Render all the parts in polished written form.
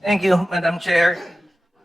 Thank you, Madam Chair.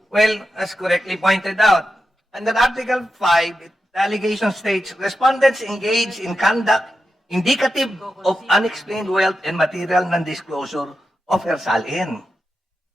Well, as correctly pointed out, under Article 5, the allegation states, respondents engage in conduct indicative of unexplained wealth and material non-disclosure of her salin.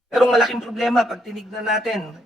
Pero ang malaking problema, pag tinignan natin,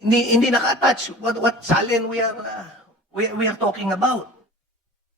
hindi naka-attach what salin we are talking about.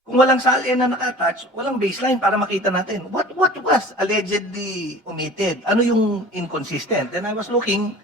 Kung walang salin na naka-attach, walang baseline para makita natin what was allegedly omitted. Ano yung inconsistent? And I was looking,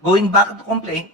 going back to complaint,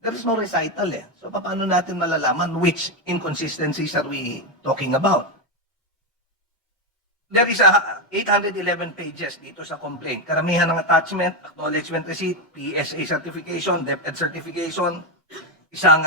there is no recital eh. So paano natin malalaman which inconsistencies are we talking about? There is 811 pages dito sa complaint. Karamihan ng attachment, acknowledgement receipt, PSA certification, DepEd certification, isang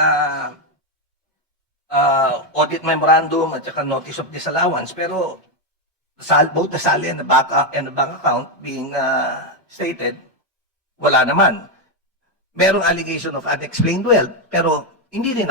audit memorandum at saka notice of disallowance. Pero both the salary and the bank account being stated, wala naman. Merong allegation of unexplained wealth, pero hindi rin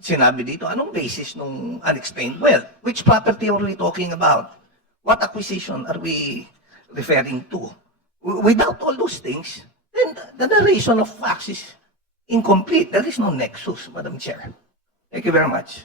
sinabi dito anong basis ng unexplained wealth. Which property are we talking about? What acquisition are we referring to? Without all those things, then the narration of facts is incomplete. There is no nexus, Madam Chair. Thank you very much.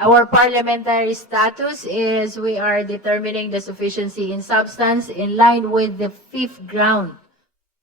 Our parliamentary status is we are determining the sufficiency in substance in line with the fifth ground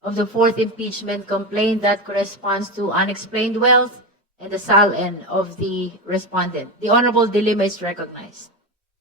of the fourth impeachment complaint that corresponds to unexplained wealth and the salin of the respondent. The Honorable De Lima is recognized.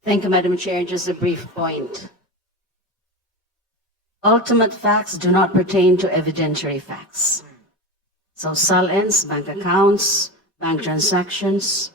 Thank you, Madam Chair. Just a brief point. Ultimate facts do not pertain to evidentiary facts. So salins, bank accounts, bank transactions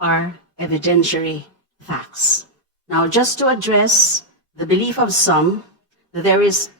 are evidentiary facts. Now, just to address the belief of some that there is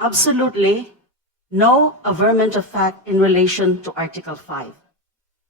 absolutely no averment of fact in relation to Article 5.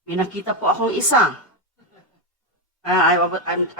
May nakita po akong isa. I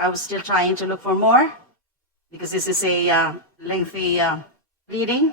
was still trying to look for more because this is a lengthy reading.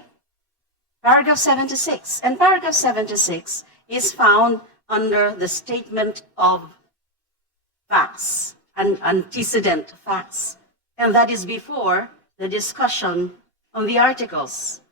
Paragraph 76. And paragraph 76 is found under the statement of facts and antecedent facts. And that is before the discussion on the articles,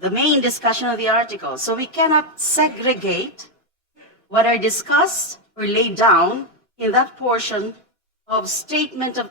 the main discussion of the articles. So we cannot segregate what are discussed or laid down in that portion of statement of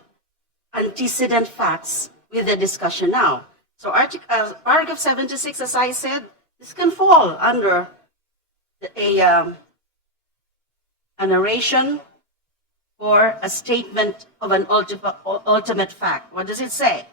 antecedent facts with the discussion now. So paragraph 76, as I said, this can fall under a narration or a statement of an ultimate fact. What does it say?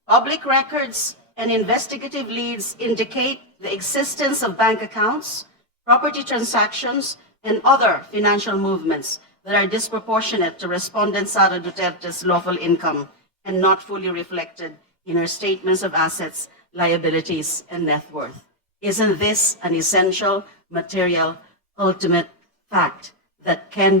Public records and investigative leads indicate the existence of bank accounts, property transactions, and other financial movements that are disproportionate to respondent Sara Duterte's lawful income and not fully reflected in her statements of assets, liabilities, and net worth. Isn't this an essential, material, ultimate fact that can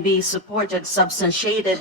be supported, substantiated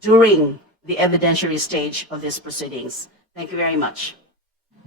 during the evidentiary stage of these proceedings? Thank you very much.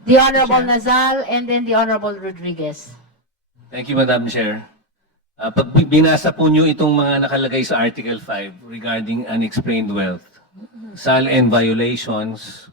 The Honorable Nazal and then the Honorable Rodriguez. Thank you, Madam Chair. Pag binasa po nyo itong mga nakalagay sa Article 5 regarding unexplained wealth, SALN violations,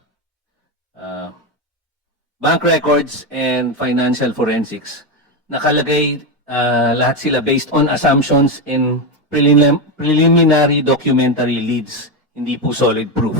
bank records, and financial forensics, nakalagay lahat sila based on assumptions in preliminary documentary leads, hindi po solid proof.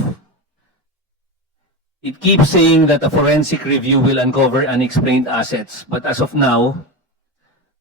It keeps saying that a forensic review will uncover unexplained assets, but as of now,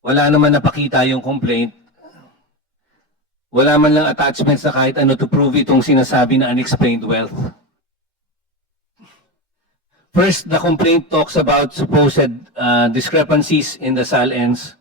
wala naman napakita yung complaint. Wala man lang attachments na kahit ano to prove itong sinasabi na unexplained wealth. First, the complaint talks about supposed discrepancies in the SALNs,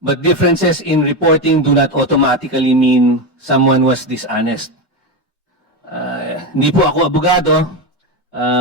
but differences in reporting do not automatically mean someone was dishonest. Hindi po ako abogado,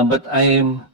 but I'm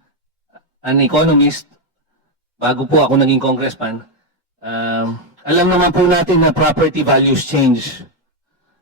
an economist. Bago po ako naging congressman, alam naman po natin na property values change.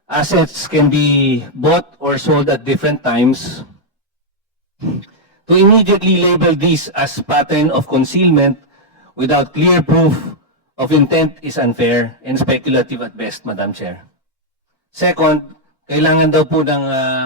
Assets can be bought or sold at different times. To immediately label this as pattern of concealment without clear proof of intent is unfair and speculative at best, Madam Chair. Second, kailangan daw po ng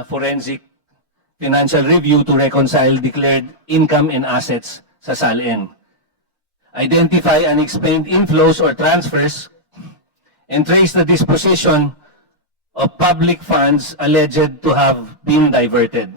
forensic financial review to reconcile declared income and assets sa SALN. Identify unexplained inflows or transfers and trace the disposition of public funds alleged to have been diverted.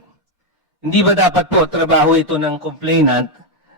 Hindi ba dapat po trabaho ito ng complainant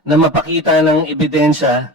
na mapakita ng ebidensya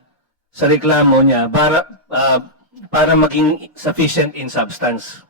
sa reklamo niya para maging sufficient in substance?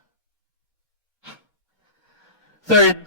Third,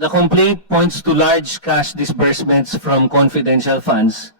the complaint points to large cash disbursements from confidential funds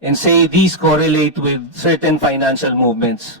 and say these correlate with certain financial movements.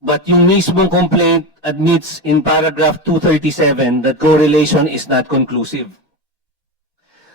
But yung mismong complaint admits in paragraph 237 that correlation is not conclusive.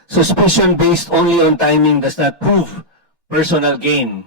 Suspicion based only on timing does not prove personal gain.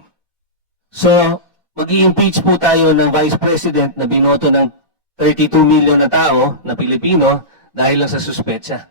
So, mag-i-impeach po tayo ng Vice President na binoto ng 32 million na tao na Pilipino dahil lang sa suspetsa.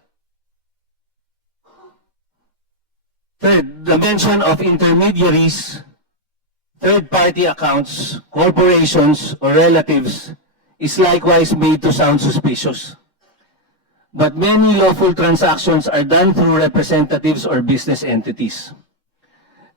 Third, the mention of intermediaries, third-party accounts, corporations, or relatives is likewise made to sound suspicious. But many lawful transactions are done through representatives or business entities.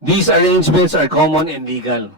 These arrangements are common and legal.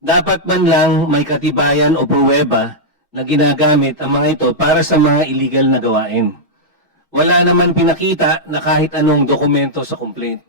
Dapat man lang may katibayan o pruweba na ginagamit ang mga ito para sa mga illegal na gawain. Wala naman pinakita na kahit anong dokumento sa complaint.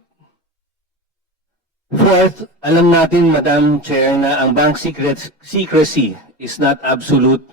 Fourth, alam natin, Madam Chair, na ang bank secrecy is not absolute,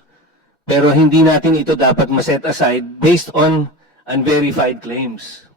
pero hindi natin ito dapat ma-set aside based on unverified claims.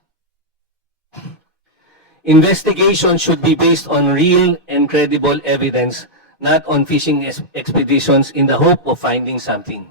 Investigation should be based on real and credible evidence, not on fishing expeditions in the hope of finding something.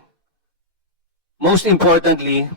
Most importantly,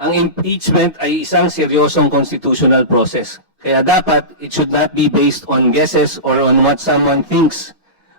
ang impeachment ay isang seryosong constitutional process. Kaya dapat, it should not be based on guesses or on what someone thinks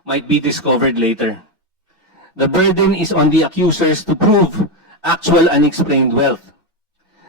might be discovered later. The burden is on the accusers to prove actual unexplained wealth.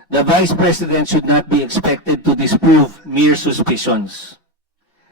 The Vice President should not be expected to disprove mere suspicions.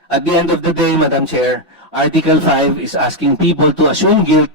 At the end of the day, Madam Chair, Article 5 is asking people to assume guilt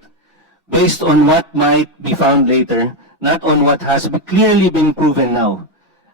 based on what might be found later, not on what has clearly been proven now.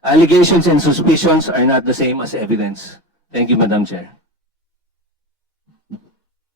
Allegations and suspicions are not the same as evidence. Thank you, Madam Chair.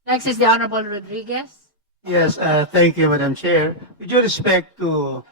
Next is the Honorable Rodriguez. Yes, thank you, Madam Chair. With due respect to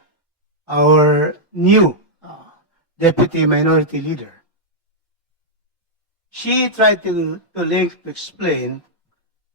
our new Deputy Minority Leader, she tried to explain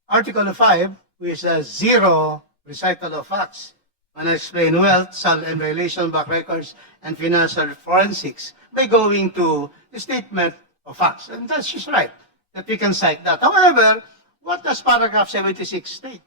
Article 5, which is zero recital of facts, unexplained wealth, and violation back records, and financial forensics by going to the statement of facts. And that's she's right, that we can cite that. However, what does paragraph 76 state?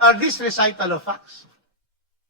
Are these recital of facts?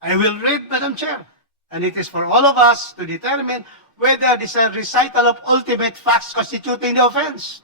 I will read, Madam Chair, and it is for all of us to determine whether this is a recital of ultimate facts constituting the offense.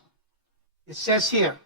It says here,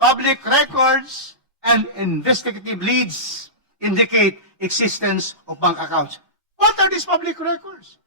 public records and investigative leads indicate existence of bank accounts. What are these public records?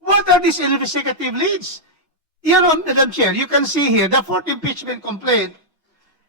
What are these investigative leads? Here, Madam Chair, you can see here the fourth impeachment complaint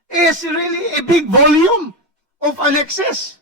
is really a big volume of annexes.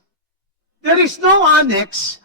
There is no annex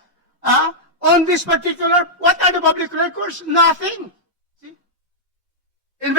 on this particular. What are the public records? Nothing.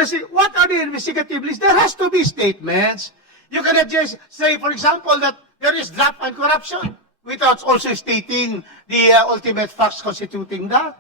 See? What are the investigative leads? There has to be statements. You cannot just say, for example, that there is draft and corruption without also stating the ultimate facts constituting that.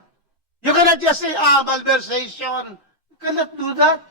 You cannot just say, malversation. You cannot do that.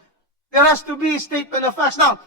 There has to be a statement of facts. Now,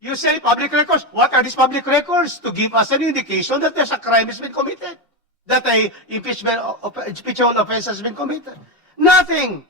you say public records. What are these public records? To give us an indication that there's a crime has been committed, that a impeachable offense has been committed. Nothing.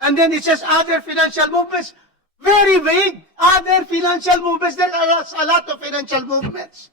And then it says other financial movements. Very vague. Other financial movements. There are a lot of financial movements.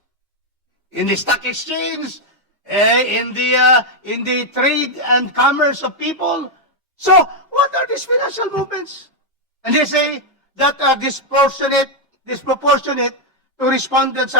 In the stock exchange, in the trade and commerce of people. So, what are these financial movements? And they say that are disproportionate to respondents'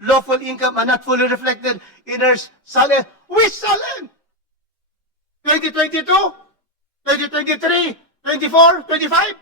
lawful income and not fully reflected in their salary. Which salary? 2022? 2023? 24? 25?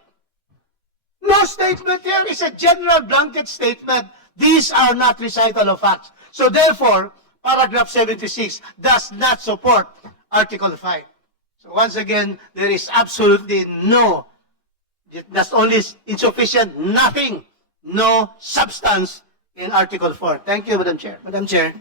No statement here. It's a general blanket statement. These are not recital of facts. So therefore, paragraph 76 does not support Article 5. So once again, there is absolutely no, that's only insufficient, nothing, no substance in Article 4. Thank you, Madam Chair. Madam Chair.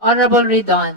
Honorable Ridon.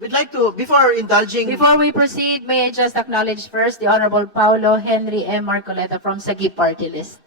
We'd like to, before indulging, Before we proceed, may I just acknowledge first the Honorable Paulo Henry M. Marcoleta from Sagip Party List.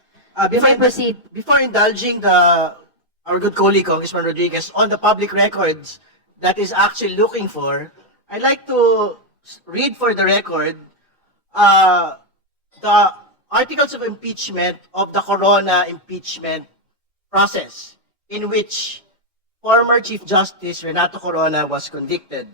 before, proceed. before indulging our good colleague, Congressman Rodriguez, on the public records that is actually looking for, I'd like to read for the record the articles of impeachment of the Corona impeachment process, in which former Chief Justice Renato Corona was convicted,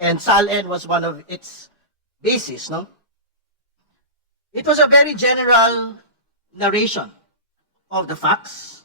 and SALN was one of its bases, no? It was a very general narration of the facts,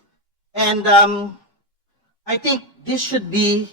and I think this should be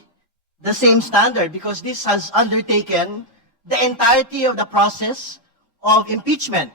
the same standard, because this has undertaken the entirety of the process of impeachment,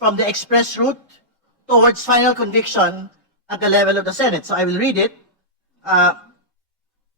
from the express route towards final conviction at the level of the Senate. So I will read it.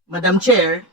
Madam Chair,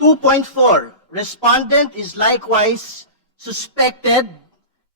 (2.4) Respondent is likewise suspected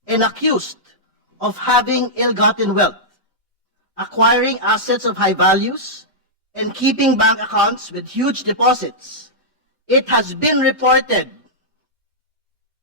and accused of having ill-gotten wealth, acquiring assets of high values, and keeping bank accounts with huge deposits. It has been reported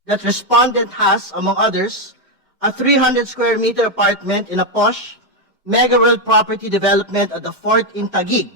that respondent has, among others, a 300 square meter apartment in a posh Mega World property development at the Fort in Taguig.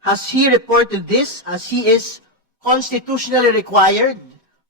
Has he reported this, as he is constitutionally required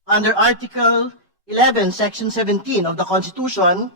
under Article 11, Section 17 of the Constitution,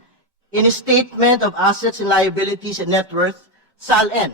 in his Statement of Assets and Liabilities and Net Worth, SALN?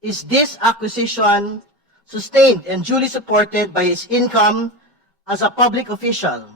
Is this acquisition sustained and duly supported by his income as a public official,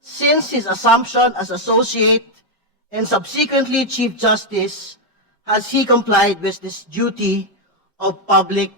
since his assumption as associate and subsequently Chief Justice? Has he complied with this duty of public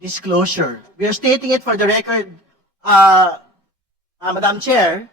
disclosure? We are stating it for the record, Madam Chair,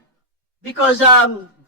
because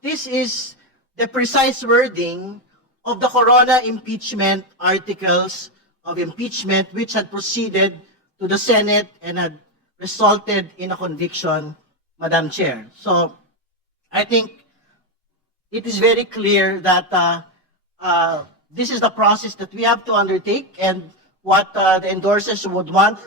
this is the precise wording of the Corona impeachment articles of impeachment, which had proceeded to the Senate and had resulted in a conviction, Madam Chair. So I think it is very clear that this is the process that we have to undertake, and what the endorsers would want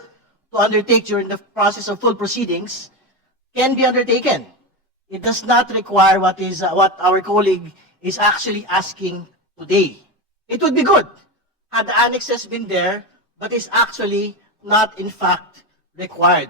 to undertake during the process of full proceedings can be undertaken. It does not require what our colleague is actually asking today. It would be good had the annexes been there, but is actually not in fact required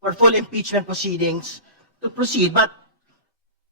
for full impeachment proceedings to proceed. But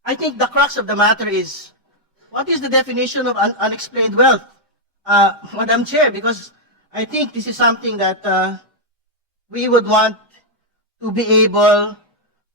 I think the crux of the matter is, what is the definition of unexplained wealth, Madam Chair? Because I think this is something that we would want to be able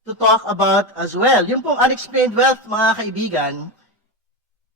to talk about as well. Yung pong unexplained wealth, mga kaibigan,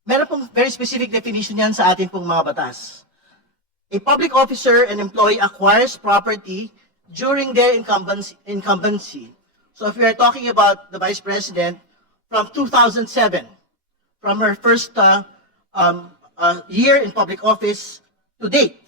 meron pong very specific definition yan sa ating pong mga batas. A public officer and employee acquires property during their incumbency. So if we are talking about the Vice President, from 2007, from her first year in public office to date.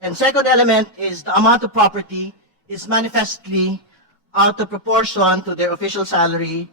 And second element is the amount of property is manifestly out of proportion to their official salary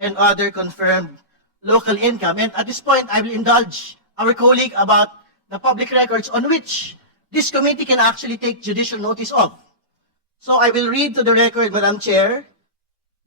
and other confirmed local income. And at this point, I will indulge our colleague about the public records on which this committee can actually take judicial notice of. So I will read to the record, Madam Chair,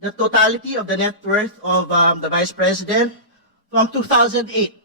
the totality of the net worth of the Vice President from 2008.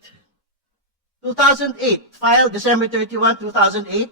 2008, filed December 31, 2008,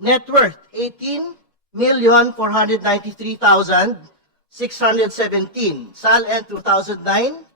net worth 18,493,617. SALN 2009,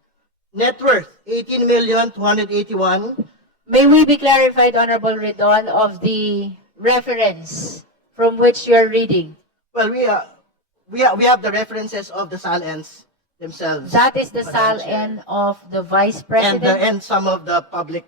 net worth 18,281,000. May we be clarified, Honorable Ridon, of the reference from which you are reading? Well, we have the references of the SALNs themselves. That is the Madam Chair. SALN of the Vice President. And some of the public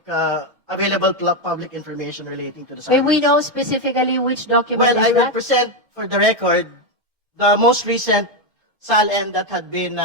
available public information relating to the May SALNs. we know specifically which document Well, I is will that? present for the record the most recent SALN that had been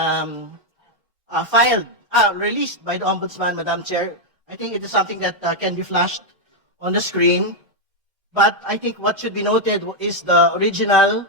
released by the Ombudsman, Madam Chair. I think it is something that can be flashed on the screen. But I think what should be noted is the original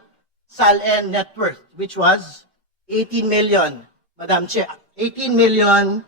SALN net worth, which was 18 million, Madam Chair. 18 million.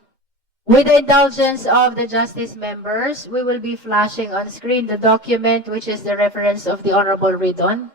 With the indulgence of the justice members, we will be flashing on screen the document, which is the reference of the Honorable Ridon.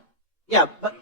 Yeah, but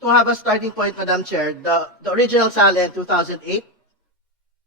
to have a starting point, Madam Chair, the original SALN 2008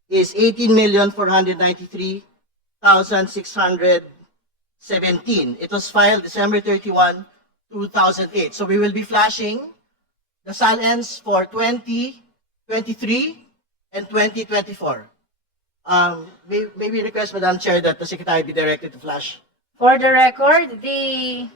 is 18,493,617. It was filed December 31, 2008. So we will be flashing the SALNs for 2023 and 2024. May we request, Madam Chair, that the Secretary be directed to flash? For the record, the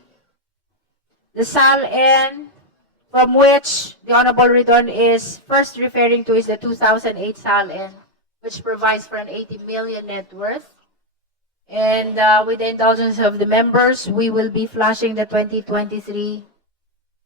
SALN from which the Honorable Ridon is first referring to is the 2008 SALN, which provides for an 80 million net worth. And with the indulgence of the members, we will be flashing the 2023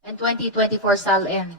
and 2024 SALN.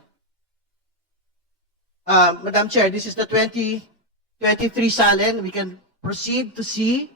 Madam Chair, this is the 2023 SALN. We can proceed to see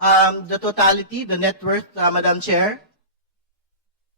the totality, the net worth, Madam Chair.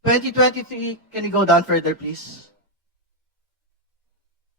2023, can you go down further, please?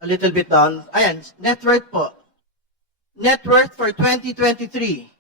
A little bit down. Ayan, net worth po. Net worth for 2023.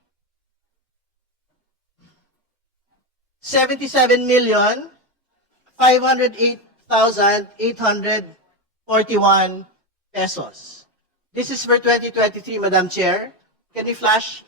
77,508,841 pesos. This is for 2023, Madam Chair. Can you flash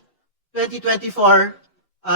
2024,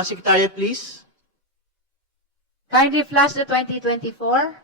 Secretariat, please? Kindly flash the 2024.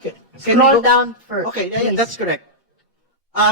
Can you Scroll go- down first. Okay, yeah, please. that's correct.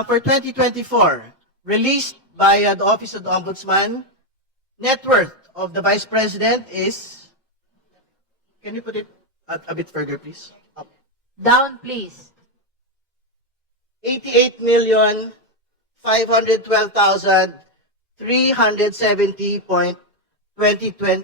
For 2024, released by the Office of the Ombudsman, net worth of the Vice President is, can you put it a bit further, please? Up. Down, please.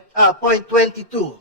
88,512,370.22.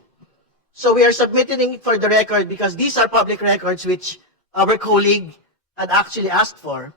So we are submitting it for the record because these are public records which our colleague had actually asked for.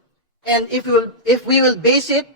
And if we will base it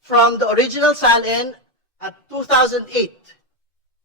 from the original SALN at 2008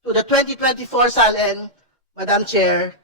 to the 2024 SALN, Madam Chair,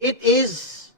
it is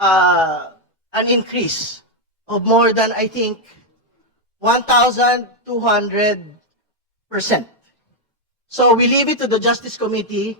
an increase of more than, I think, 1,200%. So we leave it to the Justice Committee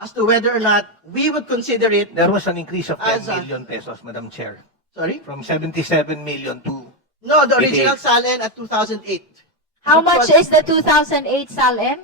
as to whether or not we would consider it, There was an increase of 10 As a- million pesos, Madam Chair, sorry? from 77 million to No, the original 88. SALN at 2008. How Which much was is the 2008 SALN?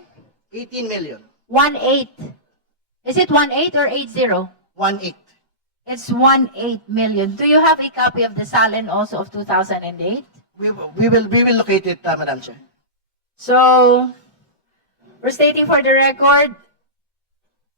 18 million. 1.8. Is it 1.8 or 80? 1.8. It's 1.8 million. Do you have a copy of the SALN also of 2008? We will locate it, Madam Chair. So, we're stating for the record,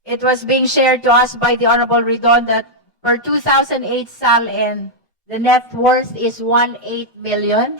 it was being shared to us by the Honorable Ridon that per 2008 SALN, the net worth is 1.8 million.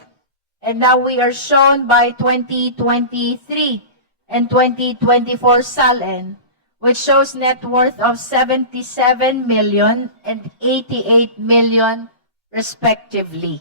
And now we are shown by 2023 and 2024 SALN, which shows net worth of 77 million and 88 million respectively.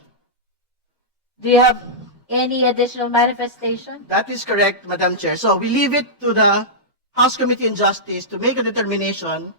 Do you have any additional manifestation? That is correct, Madam Chair. So we leave it to the House Committee on Justice to make a determination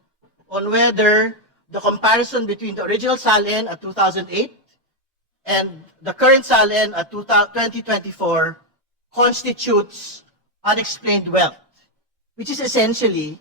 on whether the comparison between the original SALN at 2008 and the current SALN at 2024 constitutes unexplained wealth, which is essentially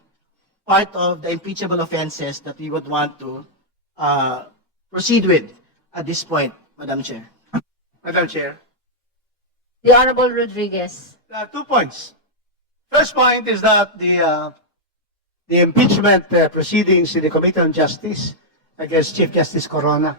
part of the impeachable offenses that we would want to proceed with at this point, Madam Chair. Madam Chair, The Honorable Rodriguez. 2 points. First point is that the impeachment proceedings in the Committee on Justice against Chief Justice Corona,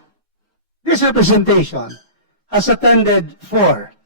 this representation has attended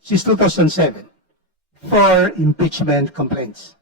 since 2007, 4 impeachment complaints,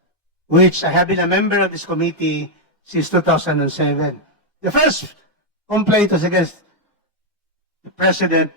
which I have been a member of this committee since 2007. The first complaint was against the President,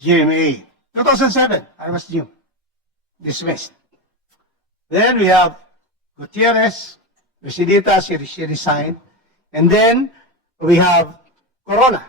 GMA. 2007, I was new. dismissed. Then we have Gutierrez, Residita, she resigned. And then we have Corona.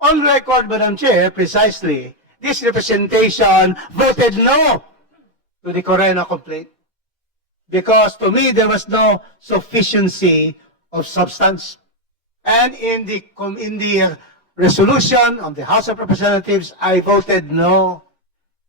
On record, Madam Chair, precisely, this representation voted no to the Corona complaint. Because to me, there was no sufficiency of substance. And in the resolution of the House of Representatives, I voted no.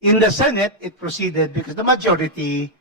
In the Senate, it proceeded because the majority,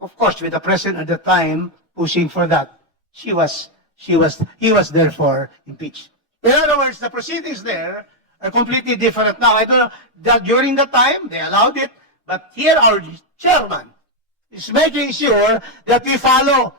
of course, with the president at the time pushing for that, he was therefore impeached. In other words, the proceedings there are completely different now. I don't know that during the time they allowed it, but here our chairman is making sure that we follow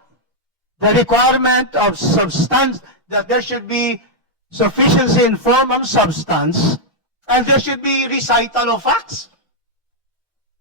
the requirement of substance, that there should be sufficiency in form of substance, and there should be recital of facts.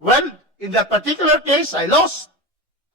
Well, in that particular case, I lost.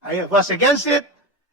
I was against it.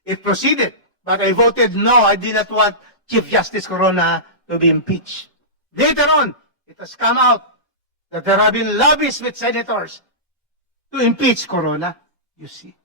It proceeded. But I voted no. I did not want Chief Justice Corona to be impeached. Later on, it has come out that there have been lobbies with senators to impeach Corona, you see.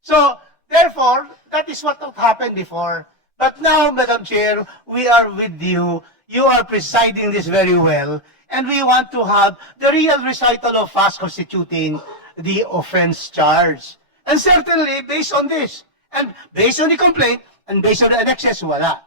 So, therefore, that is what happened before. But now, Madam Chair, we are with you. You are presiding this very well. And we want to have the real recital of facts constituting the offense charge. And certainly, based on this, and based on the complaint, and based on the annexes, wala.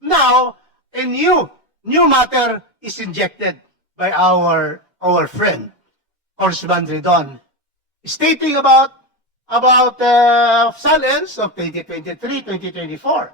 Now, a new matter is injected by our friend, Congressman Redon, stating about SALENS of 2023-2024.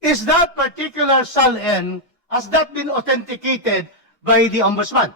Is that particular SALN, has that been authenticated by the Ombudsman?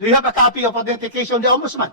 Do you have a copy of authentication of the Ombudsman?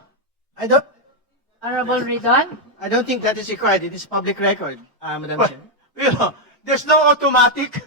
Honorable Ridon? I don't think that is required. It is public record, Madam Chair. You know, there's no automatic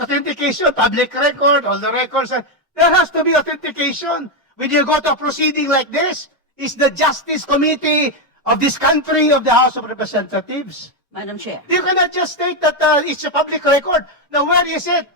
authentication, public record, all the records. There has to be authentication. When you go to a proceeding like this, it's the Justice Committee of this country, of the House of Representatives. Madam Chair. You cannot just state that it's a public record. Now, where is it?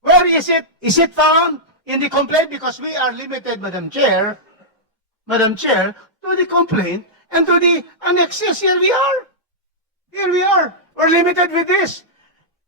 Where is it? Is it found in the complaint? Because we are limited, Madam Chair, to the complaint and to the annexes. Here we are. We're limited with this.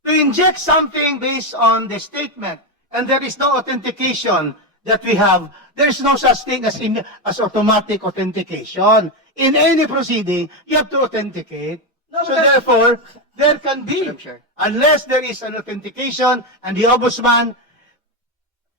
To inject something based on the statement, and there is no authentication that we have. There is no such thing as automatic authentication. In any proceeding, you have to authenticate. No, So but that- therefore, there can be, Madam Chair. unless there is an authentication and the Ombudsman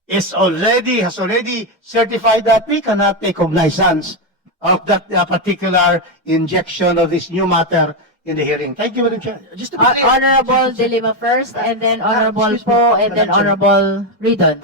has already certified that, we cannot take cognizance of that particular injection of this new matter in the hearing. Thank you, Madam Chair. Just to be clear, Honorable De Lima first, and then Honorable excuse me, Po, and then Madam Chair. Honorable Ridon.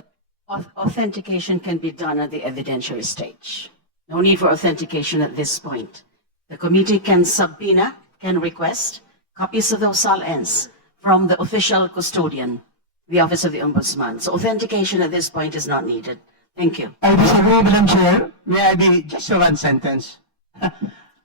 Authentication can be done at the evidentiary stage. No need for authentication at this point. The committee can subpoena, can request copies of those SALNs from the official custodian, the Office of the Ombudsman. So authentication at this point is not needed. Thank you. I disagree, Madam Chair. May I be just one sentence?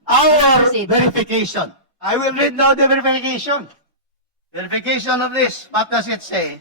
Our Proceed. verification. I will read now the verification. Verification of this. What does it say?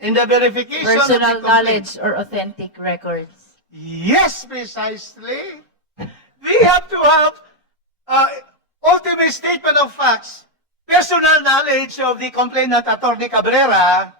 In the verification of the Personal complaint- knowledge or authentic records. Yes, precisely. We have to have ultimate statement of facts, personal knowledge of the complainant, Attorney Cabrera,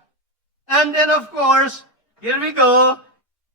and then, of course, here we go.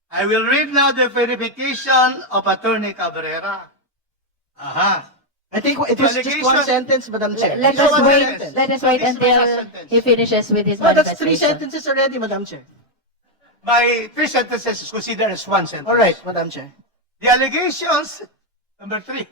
I will read now the verification of Attorney Cabrera. Aha. I think it was just one Allegation- sentence, Madam Chair. Let Just us one wait, sentence. let us wait This is my last until sentence. he finishes with his No, that's three manifestation. sentences already, Madam Chair. My 3 sentences is considered as 1 sentence. All right, Madam Chair. The allegations, number 3,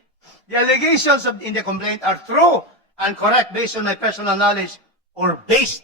the allegations in the complaint are true and correct based on my personal knowledge or based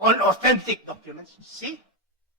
on authentic documents. See?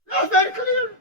That's very clear.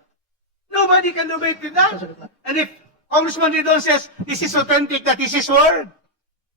Nobody can debate with that. And if Congressman Ridon says this is authentic, that is his word.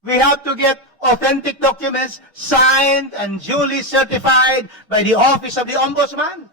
We have to get authentic documents signed and duly certified by the Office of the Ombudsman.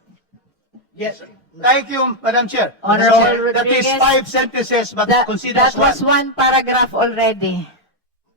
Yes. Thank you, Madam Chair. Honorable That is Rodriguez. 5 sentences, but That, considered that as one. was one paragraph already.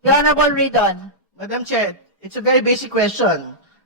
The Honorable Ridon. Madam Chair, it's a very basic question.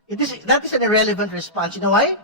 That is an irrelevant response. You know why?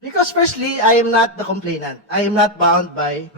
Because firstly, I am not the complainant. I am not bound by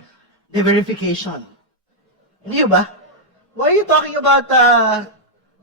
the verification. Hindi ba? Why are you talking about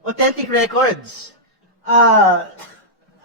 authentic records? I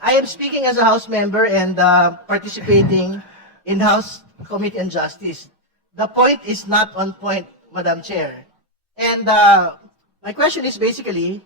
am speaking as a House member and participating in House Committee on Justice. The point is not on point, Madam Chair. And my question is basically,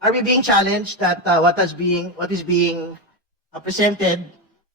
are we being challenged that what is being presented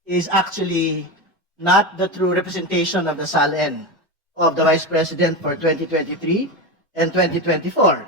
is actually not the true representation of the SALN of the Vice President for 2023 and 2024?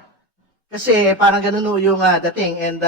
Kasi parang ganun ho yung dating. And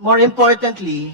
more importantly,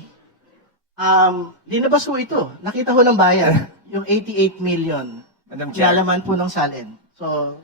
linabas ho ito. Nakita ho ng bayan, yung 88 million. Madam Chair. Nilalaman po ng SALN. So,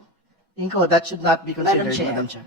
think ko that should not be considered, Chair. Madam Chair.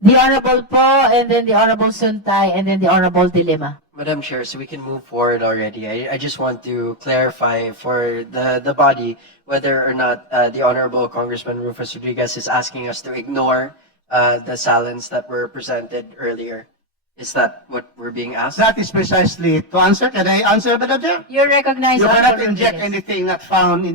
The Honorable Po, and then the Honorable Suntay, and then the Honorable Dilima. Madam Chair, so we can move forward already. I just want to clarify for the body whether or not the Honorable Congressman Rufus Rodriguez is asking us to ignore the silence that were presented earlier. Is that what we're being asked? That is precisely to answer. Can I answer, Madam Chair? You recognize You cannot Honorable inject Rodriguez. anything not found in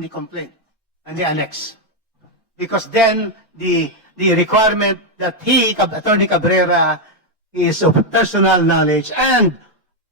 the complaint and the annex. Because then the requirement that Attorney Cabrera, is of personal knowledge and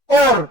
or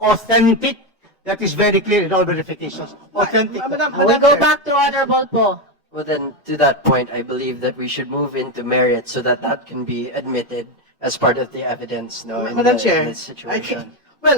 authentic, that is very clear in all verifications. Authentic. We go back to Honorable Po. Well, then, to that point, I believe that we should move into merit so that that can be admitted as part of the evidence, no, in Madam the, Chair, in this situation.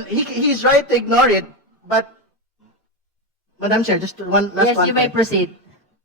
he's right to ignore it, but Madam Chair, just one last Yes, one. you may proceed.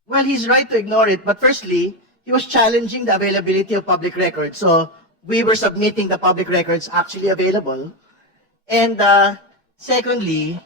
Well, he's right to ignore it, but firstly, he was challenging the availability of public records. So we were submitting the public records actually available. And secondly,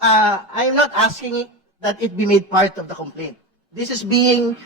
I am not asking that it be made part of the complaint. This is being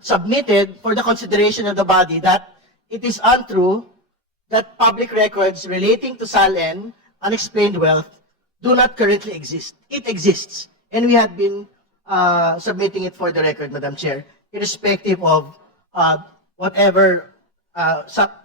submitted for the consideration of the body that it is untrue that public records relating to SALN, unexplained wealth, do not currently exist. It exists. And we had been submitting it for the record, Madam Chair, irrespective of whatever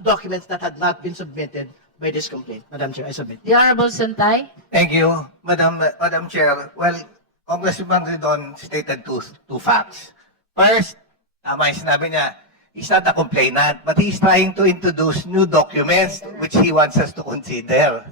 documents that had not been submitted by this complaint. Madam Chair, I submit. The Honorable Suntay. Thank you, Madam Chair. Well, Congressman Ridon stated two facts. First, tama yung sinabi niya, he's not a complainant, but he's trying to introduce new documents which he wants us to consider.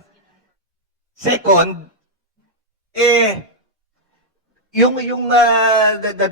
Second, the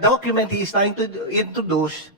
document he is trying to introduce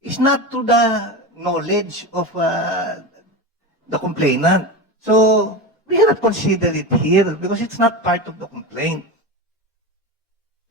is not to the knowledge of the complainant. So, we cannot consider it here because it's not part of the complaint.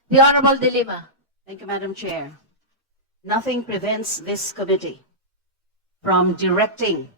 The Honorable Dilima. Thank you, Madam Chair. Nothing prevents this committee from directing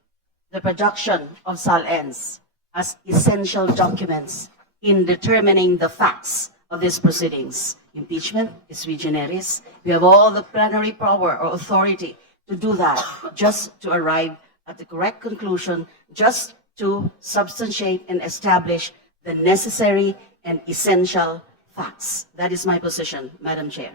the production of SALNs as essential documents in determining the facts of these proceedings. Impeachment is sui generis. We have all the plenary power or authority to do that, just to arrive at the correct conclusion, just to substantiate and establish the necessary and essential facts. That is my position, Madam Chair.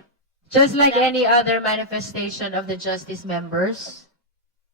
Just like any other manifestation of the justice members,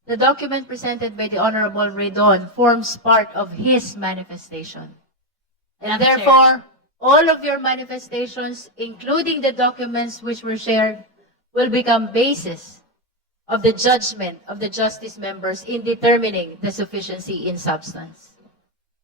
the document presented by the Honorable Redon forms part of his manifestation. And therefore, all of your manifestations, including the documents which were shared, will become basis of the judgment of the justice members in determining the sufficiency in substance.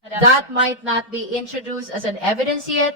That might not be introduced as an evidence yet,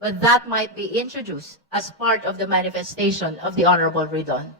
but that might be introduced as part of the manifestation of the Honorable Redon.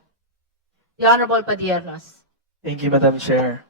The Honorable Padiernos. Thank you, Madam Chair.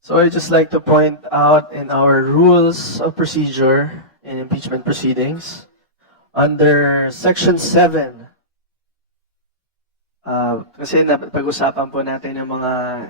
So I'd just like to point out in our rules of procedure in impeachment proceedings, under Section 7, kasi pag-usapan po natin yung mga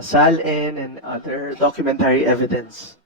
SALN and other documentary evidence.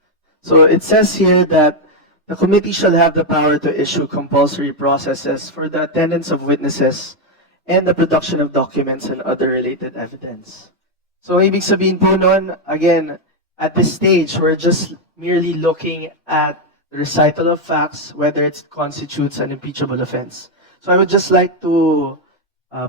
So it says here that the committee shall have the power to issue compulsory processes for the attendance of witnesses and the production of documents and other related evidence. So ibig sabihin po nun, again, at this stage, we're just merely looking at the recital of facts, whether it constitutes an impeachable offense. So I would just like to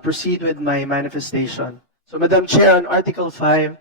proceed with my manifestation. So Madam Chair, on Article 5,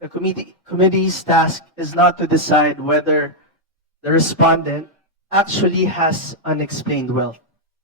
the committee's task is not to decide whether the respondent actually has unexplained wealth.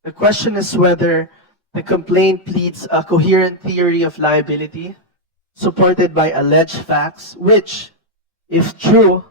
The question is whether the complaint pleads a coherent theory of liability supported by alleged facts, which, if true,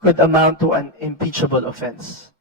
could amount to an impeachable offense.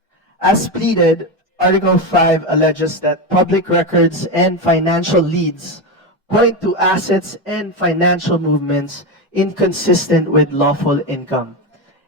As pleaded, Article 5 alleges that public records and financial leads point to assets and financial movements inconsistent with lawful income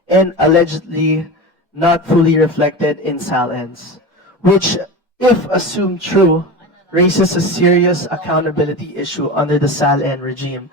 and allegedly not fully reflected in SALNs, which, if assumed true, raises a serious accountability issue under the SALN regime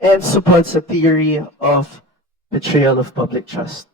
and supports a theory of betrayal of public trust.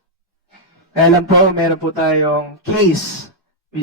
Kaya lang po, meron po tayong case.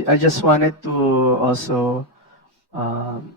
I just wanted to also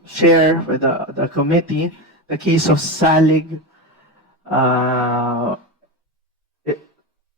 share with the committee the case of Salig,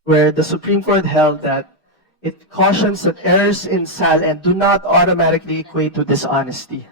where the Supreme Court held that it cautions that errors in SALN do not automatically equate to dishonesty,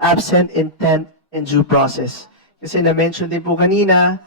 absent intent and due process. Kasi na-mention din po kanina,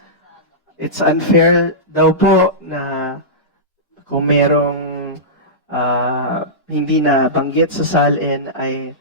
it's unfair daw po na kung merong hindi na banggit sa SALN ay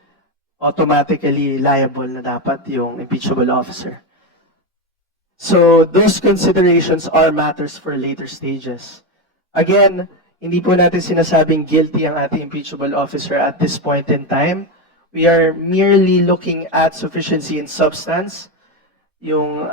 automatically liable na dapat yung impeachable officer. So those considerations are matters for later stages. Again, hindi po natin sinasabing guilty ang ating impeachable officer at this point in time. We are merely looking at sufficiency in substance, yung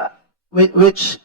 which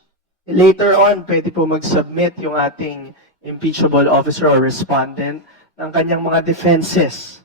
later on pwede po mag-submit yung ating impeachable officer or respondent ng kanyang mga defenses.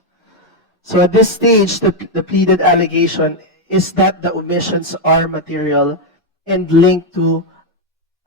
So at this stage, the pleaded allegation is that the omissions are material and linked to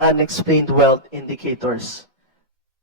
unexplained wealth indicators,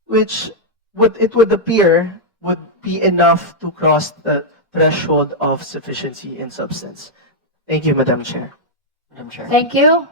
which it would appear would be enough to cross the threshold of sufficiency in substance. Thank you, Madam Chair. Madam Chair. Thank you.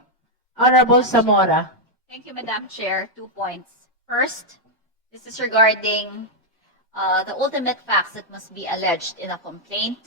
Honorable Zamora. Thank you, Madam Chair. 2 points. First, this is regarding the ultimate facts that must be alleged in a complaint.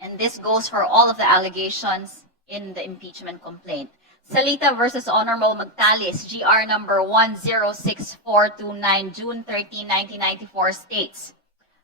And this goes for all of the allegations in the impeachment complaint. Salita versus Honorable Magtalis, GR number 106429, June 13, 1994 states,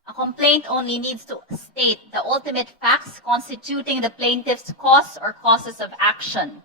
a complaint only needs to state the ultimate facts constituting the plaintiff's cause or causes of action.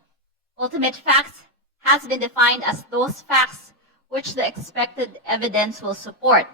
Ultimate facts has been defined as those facts which the expected evidence will support.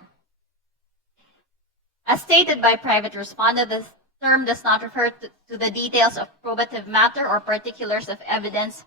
As stated by private respondent, the term does not refer to the details of probative matter or particulars of evidence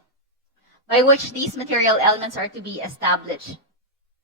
by which these material elements are to be established.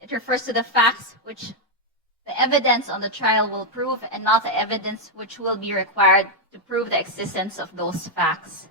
It refers to the facts which the evidence on the trial will prove and not the evidence which will be required to prove the existence of those facts.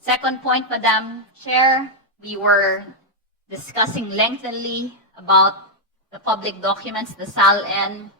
Second point, Madam Chair, we were discussing lengthily about the public documents, the SALN.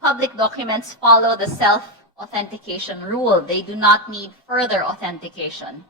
Public documents follow the self-authentication rule. They do not need further authentication.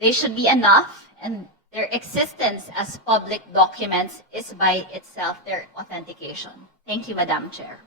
They should be enough, and their existence as public documents is by itself their authentication. Thank you, Madam Chair.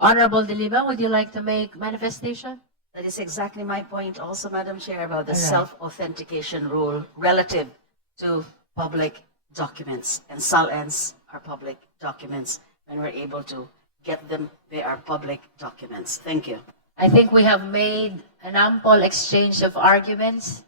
Honorable De Lima, would you like to make manifestation? That is exactly my point also, Madam Chair, about the All right. self-authentication rule relative to public documents. And SALNs are public documents. When we're able to get them, they are public documents. Thank you. I think we have made an ample exchange of arguments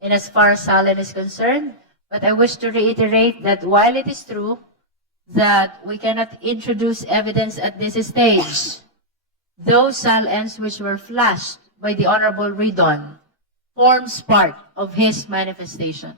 in as far as SALN is concerned, but I wish to reiterate that while it is true that we cannot introduce evidence at this stage, those SALNs which were flashed by the Honorable Ridon forms part of his manifestation.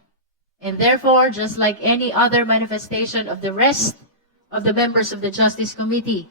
And therefore, just like any other manifestation of the rest of the members of the Justice Committee,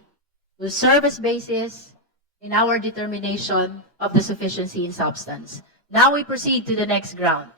will serve as basis in our determination of the sufficiency in substance. Now we proceed to the next ground.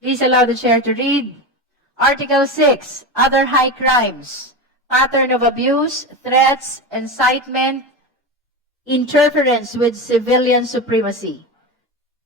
Please allow the chair to read Article 6, Other High Crimes, Pattern of Abuse, Threats, Incitement, Interference with Civilian Supremacy.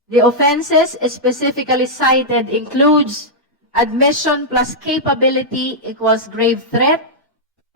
The offenses specifically cited includes admission plus capability equals grave threat,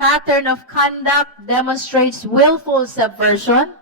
pattern of conduct demonstrates willful subversion,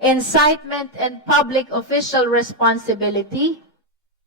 incitement and public official responsibility,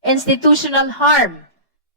institutional harm,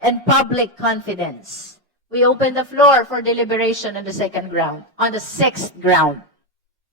and public confidence. We open the floor for deliberation on the second ground, on the sixth ground.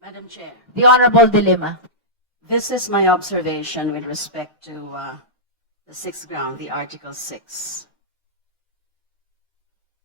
Madam Chair, The Honorable De Lima. this is my observation with respect to the sixth ground, the Article 6.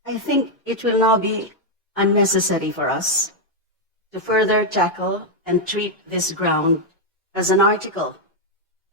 I think it will now be unnecessary for us to further tackle and treat this ground as an article.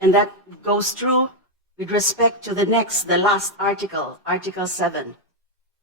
And that goes through with respect to the last article, Article 7.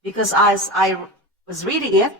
Because as I was reading it,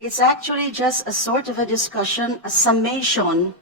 it's actually just a sort of a discussion, a summation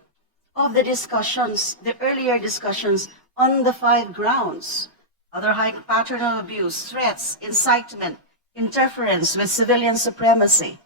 of the discussions, the earlier discussions on the 5 grounds. Other high pattern of abuse, threats, incitement, interference with civilian supremacy.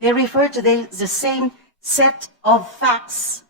They refer to the same set of facts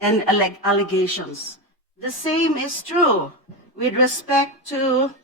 and allegations. The same is true with respect to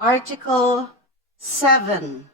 Article 7.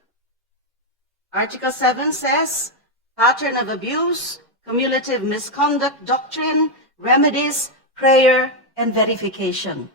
Article 7 says, pattern of abuse, cumulative misconduct doctrine, remedies, prayer, and verification.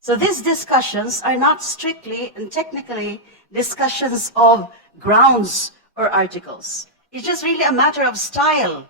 So these discussions are not strictly and technically discussions of grounds or articles. It's just really a matter of style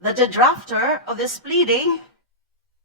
that the drafter of this pleading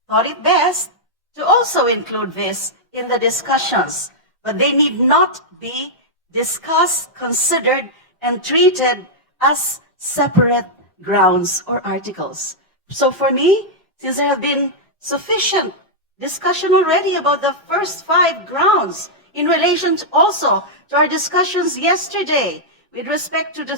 thought it best to also include this in the discussions. But they need not be discussed, considered, and treated as separate grounds or articles. So for me, since there have been sufficient discussion already about the first 5 grounds in relation to also to our discussions yesterday with respect to the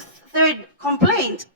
third complaint,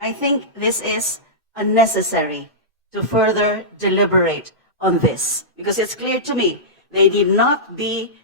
I think this is unnecessary to further deliberate on this, because it's clear to me they need not be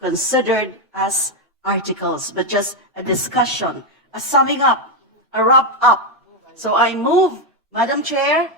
considered as articles, but just a discussion, a summing up, a wrap up. So I move, Madam Chair,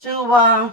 to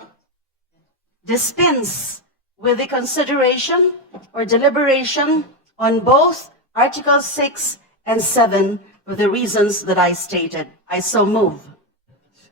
dispense with the consideration or deliberation on both Articles 6 and 7 for the reasons that I stated. I so move.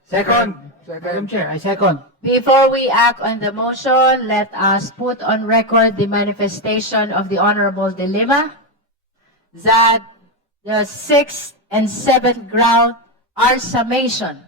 Second. Madam Chair, I second. Before we act on the motion, let us put on record the manifestation of the Honorable Dilemma that the 6th and 7th ground are summation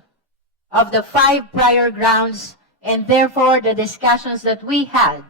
of the 5 prior grounds, and therefore the discussions that we had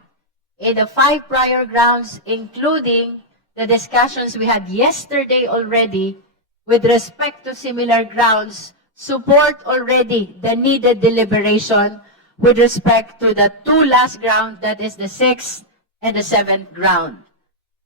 in the 5 prior grounds, including the discussions we had yesterday already with respect to similar grounds, support already the needed deliberation with respect to the 2 last ground, that is the 6th and the 7th ground.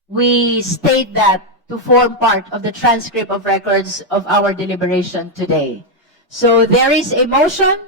We state that to form part of the transcript of records of our deliberation today. So there is a motion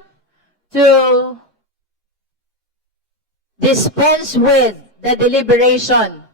to dispense with the deliberation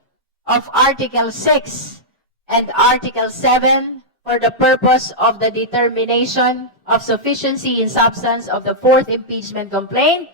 of Article 6 and Article 7 for the purpose of the determination of sufficiency in substance of the 4th impeachment complaint.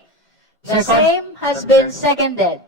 The same has been seconded.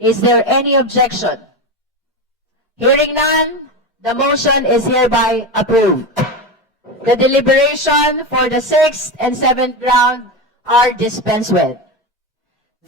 Is there any objection? Hearing none, the motion is hereby approved. The deliberation for the 6th and 7th ground are dispensed with.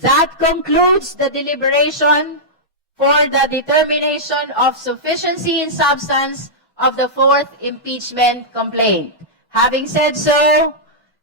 That concludes the deliberation for the determination of sufficiency in substance of the 4th impeachment complaint. Having said so,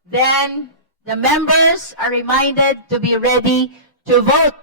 then the members are reminded to be ready to vote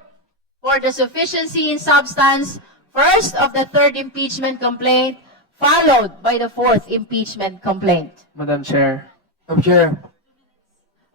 for the sufficiency in substance first of the 3rd impeachment complaint, followed by the 4th impeachment complaint. Madam Chair. Madam Chair.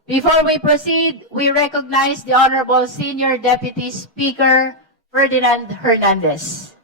Before we proceed, we recognize the Honorable Senior Deputy Speaker Ferdinand Hernandez.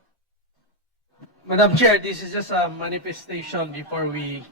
Madam Chair, this is just a manifestation before we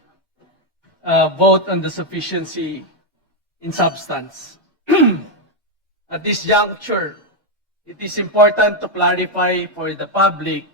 vote on the sufficiency in substance. At this juncture, it is important to clarify for the public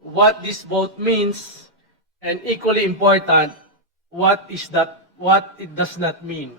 what this vote means, and equally important, what it does not mean.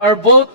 Our vote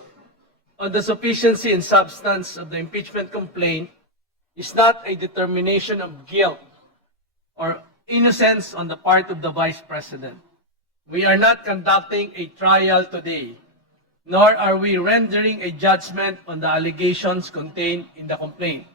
on the sufficiency and substance of the impeachment complaint is not a determination of guilt or innocence on the part of the Vice President. We are not conducting a trial today, nor are we rendering a judgment on the allegations contained in the complaint.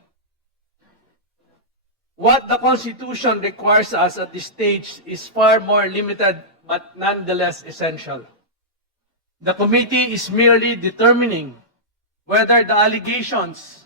What the Constitution requires us at this stage is far more limited but nonetheless essential. The committee is merely determining whether the allegations,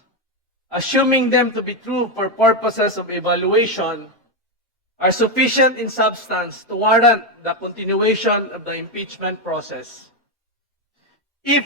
assuming them to be true for purposes of evaluation, are sufficient in substance to warrant the continuation of the impeachment process. If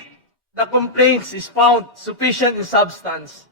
the complaint is found sufficient in substance,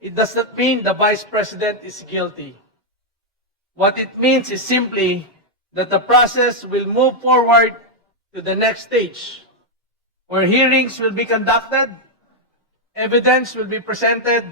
it does not mean the Vice President is guilty. What it means is simply that the process will move forward to the next stage, where hearings will be conducted, evidence will be presented,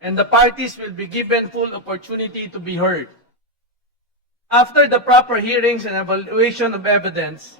and the parties will be given full opportunity to be heard. After the proper hearings and evaluation of evidence,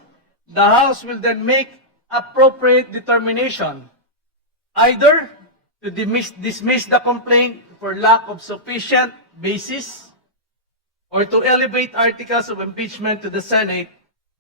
the House will then make appropriate determination, either to dismiss the complaint for lack of sufficient basis, or to elevate articles of impeachment to the Senate,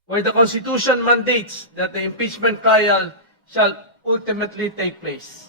where the Constitution mandates that the impeachment trial shall ultimately take place.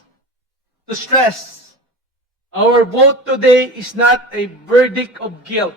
To stress, our vote today is not a verdict of guilt,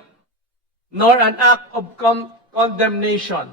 nor an act of condemnation.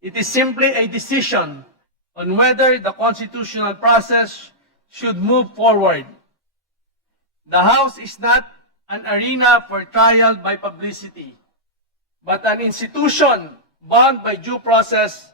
It is simply a decision on whether the constitutional process should move forward. The House is not an arena for trial by publicity, but an institution bound by due process,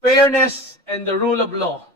fairness, and the rule of law.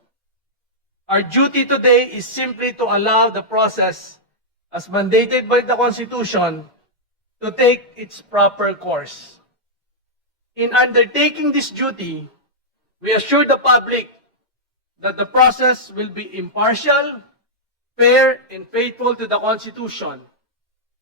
Our duty today is simply to allow the process, as mandated by the Constitution, to take its proper course. In undertaking this duty, we assure the public that the process will be impartial, fair, and faithful to the Constitution,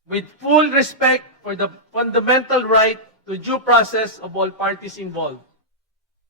with full respect for the fundamental right to due process of all parties involved.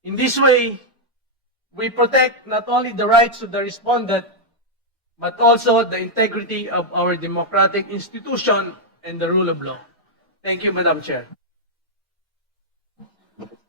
In this way, we protect not only the rights of the respondent, but also the integrity of our democratic institution and the rule of law. Thank you, Madam Chair.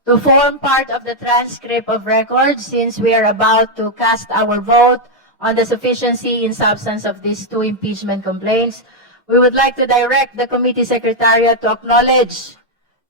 To form part of the transcript of record, since we are about to cast our vote on the sufficiency in substance of these two impeachment complaints, we would like to direct the committee secretariat to acknowledge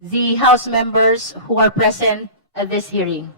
the House members who are present at this hearing.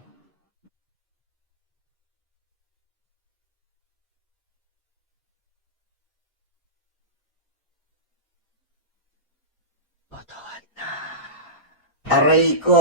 Aray ko!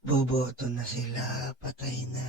Boboto na sila, patay na.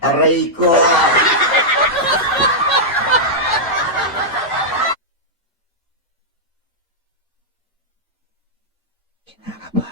Aray ko!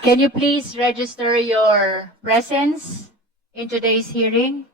Can you please register your presence in today's hearing?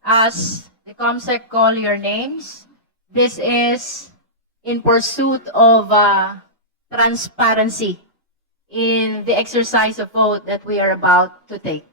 As the COMSEC call your names, this is in pursuit of transparency in the exercise of vote that we are about to take.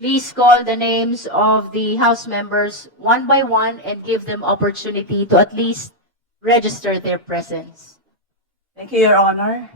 Please call the names of the House members one by one and give them opportunity to at least register their presence. Thank you, Your Honor.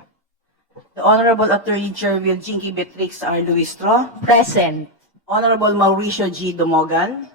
The Honorable Attorney General Jinky Beatrix R. Luistro. Present. Honorable Mauricio G. Dumogan.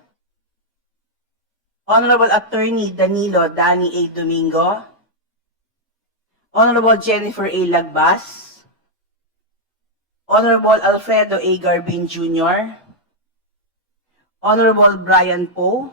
Honorable Attorney Danilo Danny A. Domingo. Honorable Jennifer A. Lagbas. Honorable Alfredo A. Garbin Jr. Honorable Brian Poe.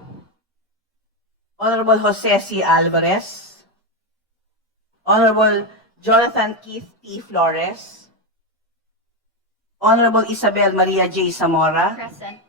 Honorable Jose C. Alvarez. Honorable Jonathan Keith T. Flores. Honorable Isabel Maria J. Zamora. Present.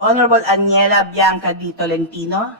Honorable Aniela Bianca D. Tolentino.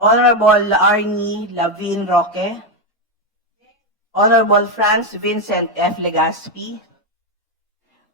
Honorable Arnie Lavin Roque. Honorable Franz Vincent F. Legaspi.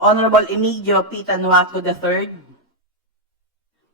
Honorable Emilio P. Tanuaco III.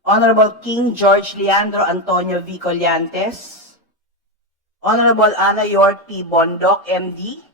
Honorable King George Leandro Antonio V. Collantes. Honorable Ana York P. Bondoc, MD.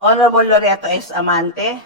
Honorable Loreto S. Amante.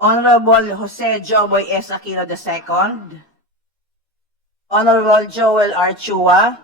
Honorable Jose Joboy S. Aquino II. Honorable Joel R. Chua.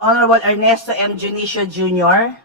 Honorable Ernesto M. Junicio Jr.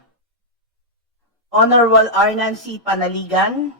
Honorable Arnan C. Panaligan.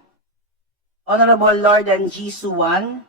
Honorable Lordan G. Suwan.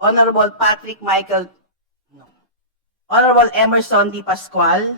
Honorable Patrick Michael. Honorable Emerson D. Pascual.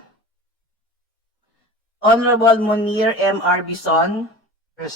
Honorable Munir M. Arbison.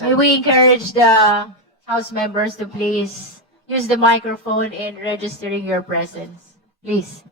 May we encourage the House members to please use the microphone in registering your presence. Please.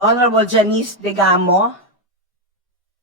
Honorable Janice Degamo.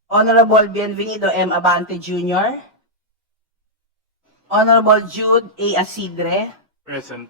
Honorable Bienvenido M. Abante Jr. Honorable Jude A. Asidre. Present.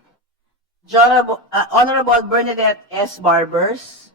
Honorable Bernadette S. Barbers.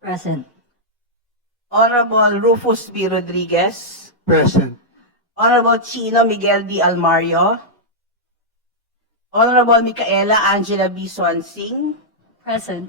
Present. Honorable Rufus B. Rodriguez. Present. Honorable Chino Miguel D. Almario. Honorable Micaela Angela B. Swansing. Present.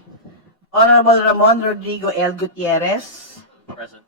Honorable Ramon Rodrigo L. Gutierrez. Present.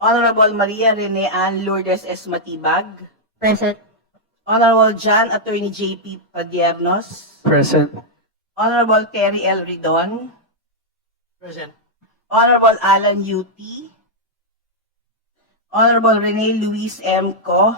Honorable Maria Rene Ann Lourdes S. Matibag. Present. Honorable John Attorney J.P. Padiernos. Present. Honorable Terry L. Ridon. Present. Honorable Alan U.T. Honorable Rene Luis M. Co.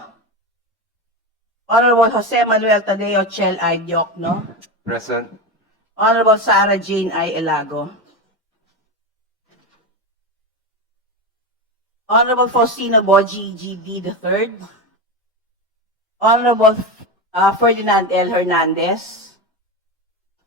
Honorable Jose Manuel Tadeo Chel I. Diokno. Present. Honorable Sarah Jane I. Elago. Honorable Faustino Boji G.D. III. Honorable Ferdinand L. Hernandez.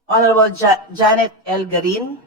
Honorable Janet L. Garin.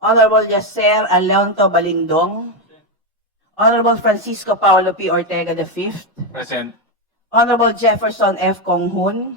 Honorable Yasser Alonto Balindong. Honorable Francisco Paulo P. Ortega V. Present. Honorable Jefferson F. Konghun.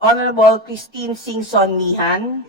Honorable Christine Singson Mihan.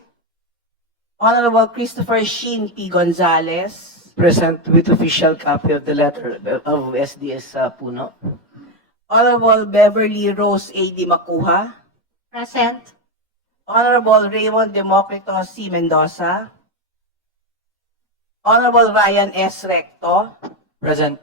Honorable Christopher Shin P. Gonzalez. Present with official copy of the letter of SDS Puno. Honorable Beverly Rose A. Di Macuja. Present. Honorable Raymond Democrito C. Mendoza. Honorable Ryan S. Recto. Present.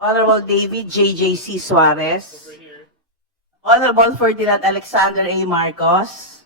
Honorable David J.J.C. Suarez. Honorable Ferdinand Alexander A. Marcos.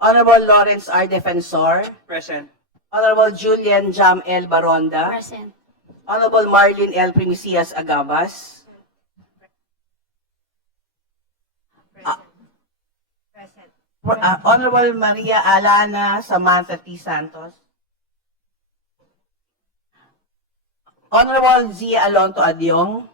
Honorable Lawrence R. Defensor. Present. Honorable Julian Jam L. Baronda. Present. Honorable Marlene L. Primicias Agabas. Honorable Maria Alana Samantha T. Santos. Honorable Zia Alonto Adyong.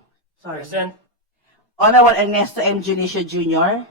Sorry. Present. Honorable Ernesto M. Junicio Jr.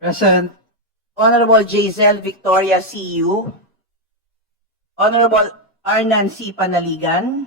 Present. Honorable Giselle Victoria C.U. Honorable Arnan C. Panaligan.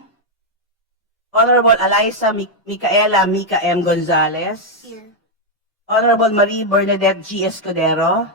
Honorable Eliza Micaela Mica M. Gonzalez. Honorable Marie Bernadette G. Escudero.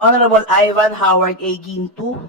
Honorable Ivan Howard A. Gintu.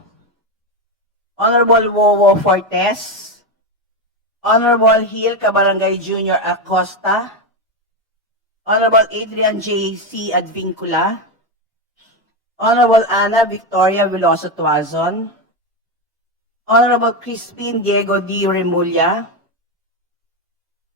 Honorable Wowo Fortes. Honorable Hill Cabarangay Jr. Acosta. Honorable Adrian J. C. Advincula. Honorable Ana Victoria Veloso Tuazon. Honorable Crispin Diego D. Remulla.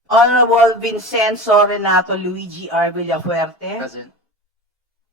Honorable Vincenzo Renato Luigi R. Villafuerte. Present.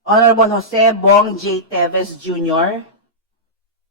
Honorable Jose Bong J. Teves Jr.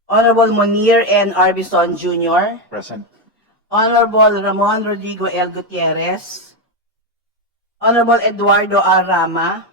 Honorable Munir N. Arbison Jr. Present. Honorable Ramon Rodrigo L. Gutierrez. Honorable Eduardo R. Rama.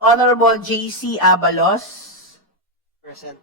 Honorable J.C. Abalos. Present.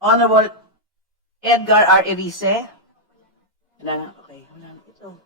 Honorable Edgar R. Erice. Wala na, okay. Wala na. Ito.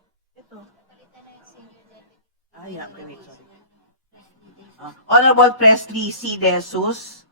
Yeah, okay, wait, sorry. Honorable Presley C. De Jesus.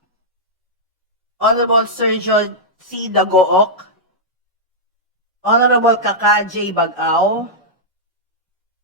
Honorable Sergio C. Dagook. Honorable Kaka J. Bagao.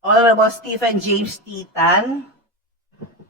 Honorable Stephen James T. Tan.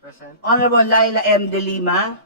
Present. Honorable Laila M. De Lima.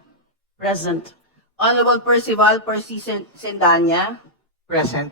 Present. Honorable Percival Percy Sendanya. Present.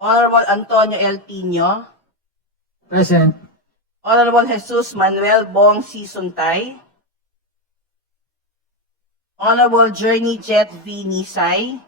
Honorable Antonio L. Tino. Present. Honorable Jesus Manuel Bong C. Suntay. Honorable Journey Jet V. Nisay.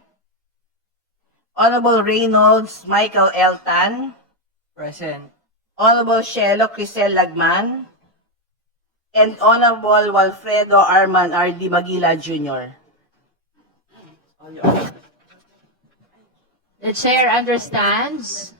Honorable Reynolds Michael L. Tan. Present. Honorable Shelo Crisel Lagman. And Honorable Walfredo Arman R. Di Magila Jr. The chair understands.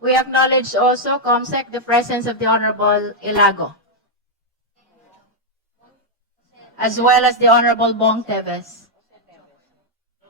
We acknowledge also, COMSEC, the presence of the Honorable Ilago, as well as the Honorable Bong Teves,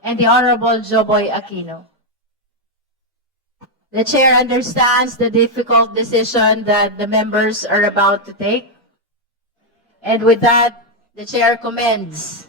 and the Honorable Joboy Aquino. The chair understands the difficult decision that the members are about to take. And with that, the chair commends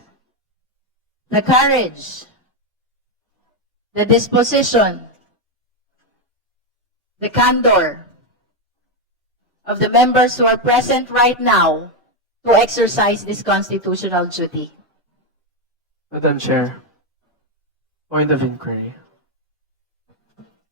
the courage, the disposition, the candor of the members who are present right now to exercise this constitutional duty. Madam Chair, point of inquiry.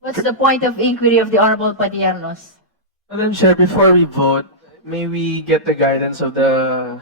What's the point of inquiry of the Honorable Padiernos? Madam Chair, before we vote, may we get the guidance of the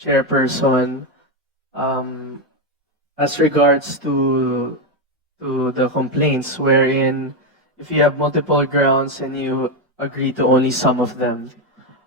chairperson as regards to the complaints wherein if you have multiple grounds and you agree to only some of them.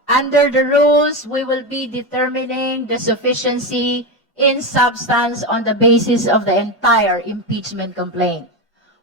Under the rules, we will be determining the sufficiency in substance on the basis of the entire impeachment complaint.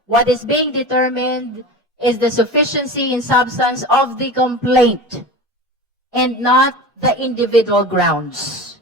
What is being determined is the sufficiency in substance of the complaint and not the individual grounds.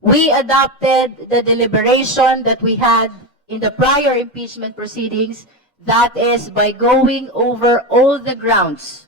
We adopted the deliberation that we had in the prior impeachment proceedings, that is by going over all the grounds,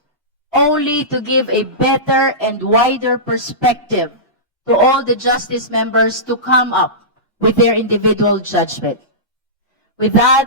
only to give a better and wider perspective to all the justice members to come up with their individual judgment. With that,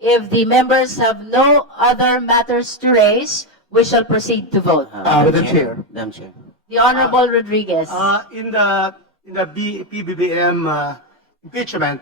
if the members have no other matters to raise, we shall proceed to vote. Madam Chair. Madam Chair. The Honorable Rodriguez. In the PBBM impeachment,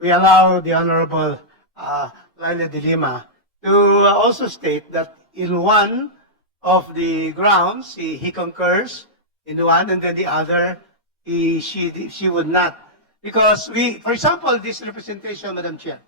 we allow the Honorable Laila de Lima to also state that in one of the grounds he concurs in one, and then the other she would not, because for example, this representation, Madam Chair.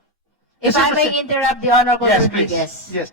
If I may interrupt the Honorable Yes, Rodriguez. please. Yes.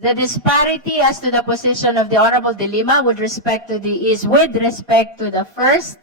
The disparity as to the position of the Honorable De Lima with respect to the first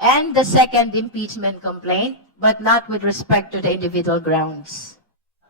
and the second impeachment complaint, but not with respect to the individual grounds.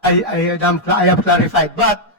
I have clarified, but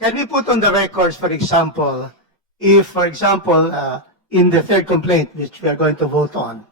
can we put on the records, for example, if, for example, in the third complaint, which we are going to vote on,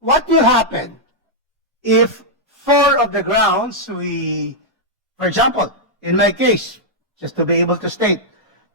what will happen if 4 of the grounds for example, in my case, just to be able to state,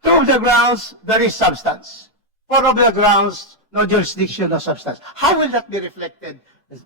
2 of the grounds, there is substance. 4 of the grounds, no jurisdiction, no substance. How will that be reflected?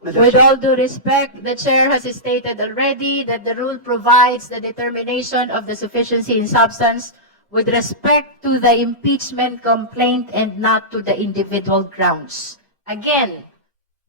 Madam With Chair? all due respect, the chair has stated already that the rule provides the determination of the sufficiency in substance with respect to the impeachment complaint and not to the individual grounds. Again,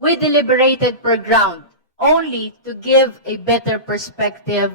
we deliberated per ground only to give a better perspective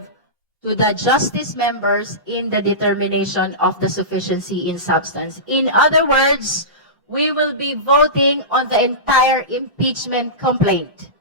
to the justice members in the determination of the sufficiency in substance. In other words, we will be voting on the entire impeachment complaint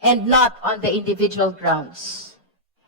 and not on the individual grounds.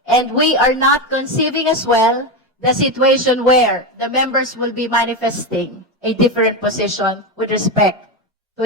And we are not conceiving as well the situation where the members will be manifesting a different position with respect to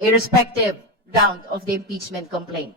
a respective ground of the impeachment complaint.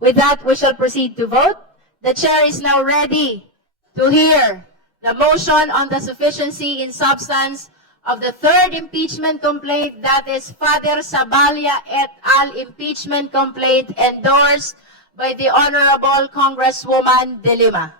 With that, we shall proceed to vote. The chair is now ready to hear the motion on the sufficiency in substance of the third impeachment complaint, that is Father Sabalia et al. Impeachment complaint endorsed by the Honorable Congresswoman De Lima.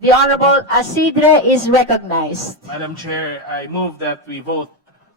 The Honorable Asidre is recognized. Madam Chair, I move that we vote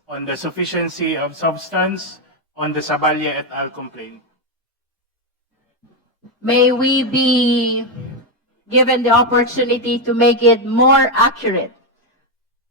on the sufficiency of substance on the Sabalia et al. Complaint. May we be given the opportunity to make it more accurate.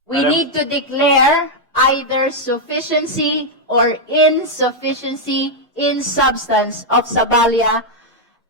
We Madam- need to declare either sufficiency or insufficiency in substance of Sabalia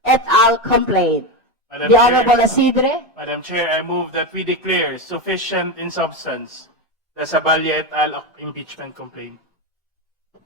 et al. Complaint. Madam The Chair- Honorable Asidre. Madam Chair, I move that we declare sufficient in substance the Sabalia et al. Impeachment complaint.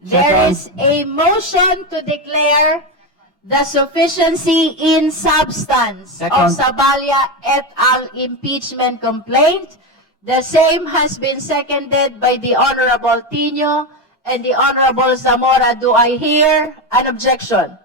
There is a motion to declare the sufficiency in substance of Sabalia et al. Impeachment complaint. The same has been seconded by the Honorable Tino and the Honorable Zamora. Do I hear an objection?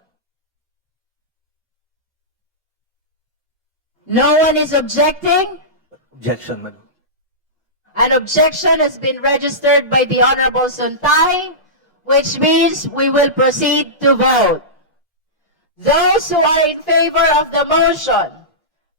No one is objecting? Objection, madam. An objection has been registered by the Honorable Suntay, which means we will proceed to vote. Those who are in favor of the motion,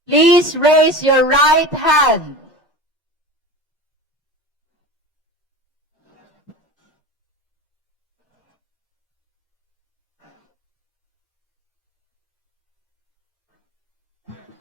please raise your right hand.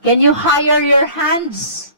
Can you higher your hands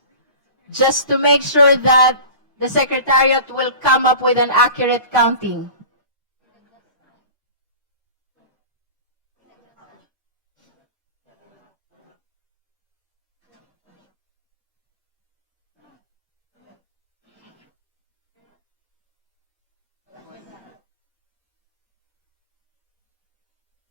just to make sure that the Secretariat will come up with an accurate counting?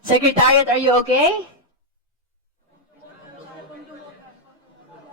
Secretariat, are you okay?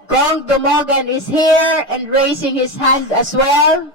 Kong Dumogan is here and raising his hand as well.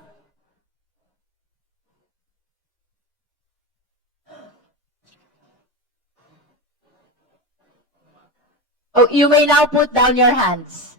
Oh, you may now put down your hands.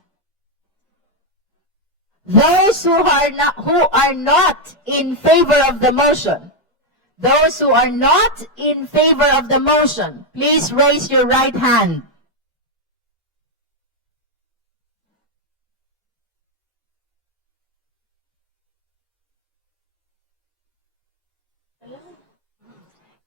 Those who are not in favor of the motion, those who are not in favor of the motion, please raise your right hand.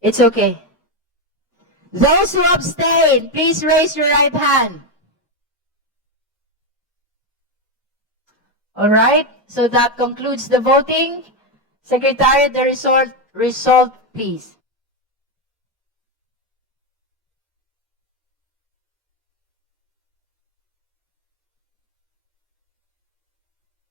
It's okay. Those who abstain, please raise your right hand. All right, so that concludes the voting. Secretariat, the result, please.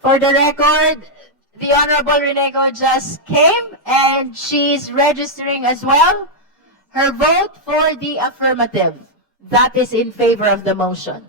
For the record, the Honorable Renego just came and she's registering as well her vote for the affirmative. That is in favor of the motion.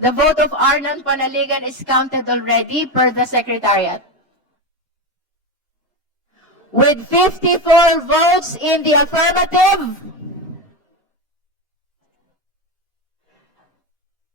The vote of Arnan Panaligan is counted already per the Secretariat. With 54 votes in the affirmative,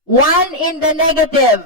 1 in the negative,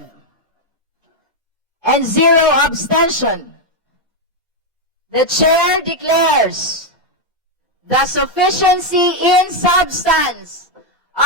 and 0 abstention, the Chair declares the sufficiency in substance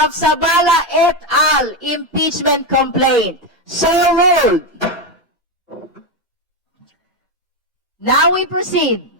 of Zabala et al. Impeachment complaint. So ruled. Now we proceed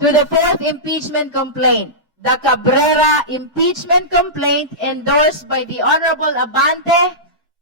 to the fourth impeachment complaint, the Cabrera impeachment complaint endorsed by the Honorable Abante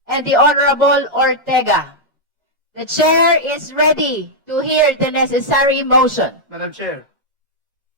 and the Honorable Ortega. The Chair is ready to hear the necessary motion. Madam Chair.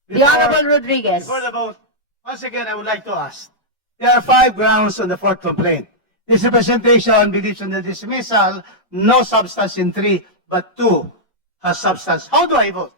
The Honorable Rodriguez. Before the vote, once again, I would like to ask. There are 5 grounds on the fourth complaint. This representation believes in the dismissal, no substance in 3, but 2 has substance. How do I vote?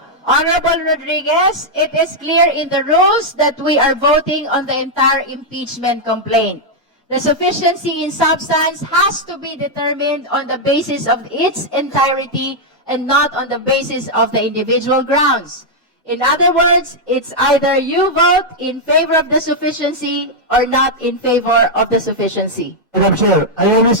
Honorable Rodriguez, it is clear in the rules that we are voting on the entire impeachment complaint. The sufficiency in substance has to be determined on the basis of its entirety and not on the basis of the individual grounds. In other words, it's either you vote in favor of the sufficiency or not in favor of the sufficiency. Madam Chair, I always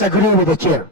agree with the Chair.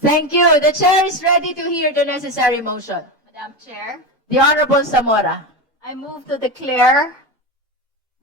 Thank you. The Chair is ready to hear the necessary motion. Madam Chair, The Honorable Zamora. I move to declare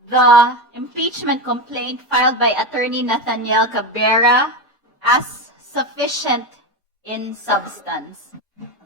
the impeachment complaint filed by Attorney Nathaniel Cabrera as sufficient in substance.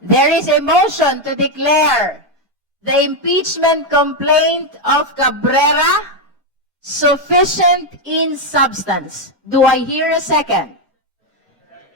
There is a motion to declare the impeachment complaint of Cabrera sufficient in substance. Do I hear a second?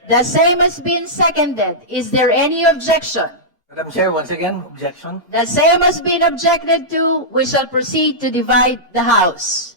The same has been seconded. Is there any objection? Madam Chair, once again, objection. The same has been objected to. We shall proceed to divide the House.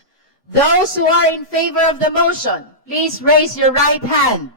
Those who are in favor of the motion, please raise your right hand.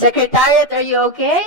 Secretariat, are you okay?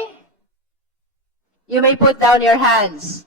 You may put down your hands.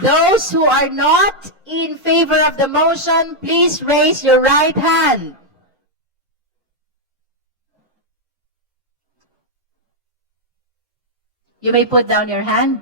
Those who are not in favor of the motion, please raise your right hand. You may put down your hand.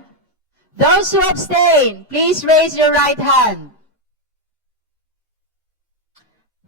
Those who abstain, please raise your right hand.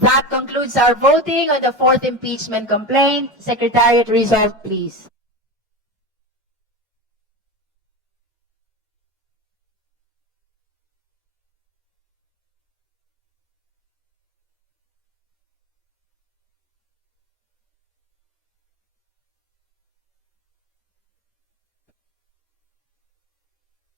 That concludes our voting on the fourth impeachment complaint. Secretariat, resolve, please.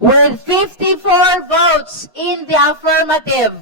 With 54 votes in the affirmative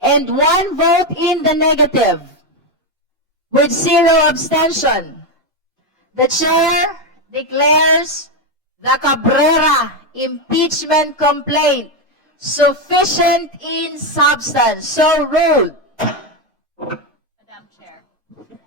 and 1 vote in the negative, with 0 abstention, the chair declares the Cabrera impeachment complaint sufficient in substance. So ruled. Madam Chair.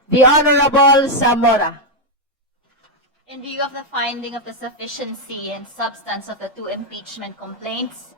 The Honorable Zamora. In view of the finding of the sufficiency and substance of the 2 impeachment complaints,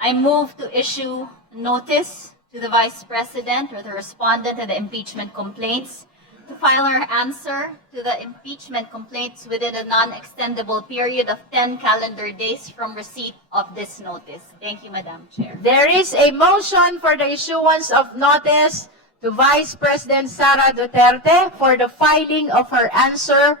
I move to issue notice to the Vice President or the respondent of the impeachment complaints to file our answer to the impeachment complaints within a non-extendable period of 10 calendar days from receipt of this notice. Thank you, Madam Chair. There is a motion for the issuance of notice to Vice President Sara Duterte for the filing of her answer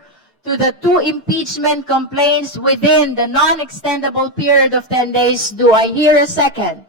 to the 2 impeachment complaints within the non-extendable period of 10 days. Do I hear a second?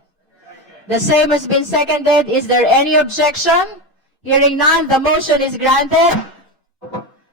The same has been seconded. Is there any objection? Hearing none, the motion is granted.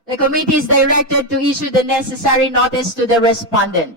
The committee is directed to issue the necessary notice to the respondent.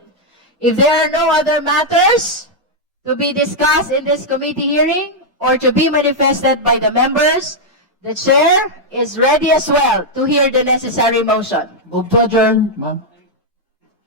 If there are no other matters to be discussed in this committee hearing or to be manifested by the members, the chair is ready as well to hear the necessary motion. Move to adjourn, ma'am.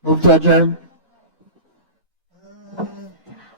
Move to adjourn.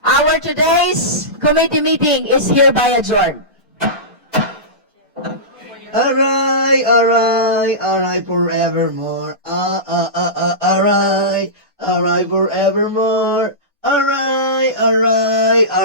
Our today's committee meeting is hereby adjourned. Alright, forevermore. Alright, forevermore. Alright, forevermore.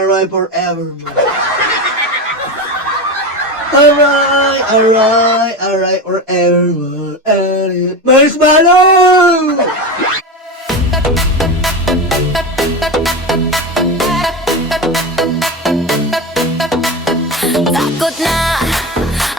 Alright, forevermore. Marshmallow! Takot na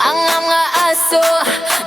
ang mga aso,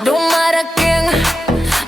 dumarating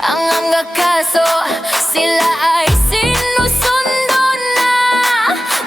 ang mga kaso. Sila ay sinusundo na,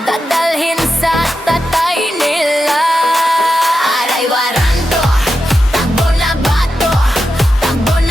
dadalhin sa tatay nila. Aray waranto, takbo na bato, takbo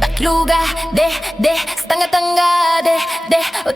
takluga, de, stanga-tanga, de,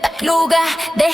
takluga, de,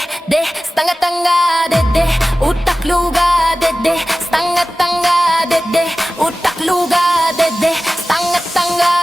stanga-tanga, de, utakluga, de, stanga-tanga, de, utakluga, de, stanga-tanga.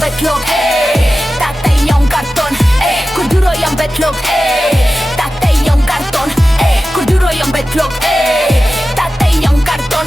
Betlog, tatay yung karton, kuduro yung betlog, tatay yung karton,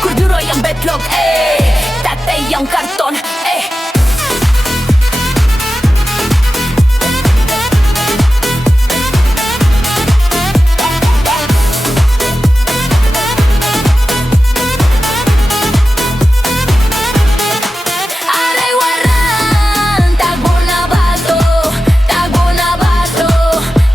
kuduro yung betlog, tatay yung karton.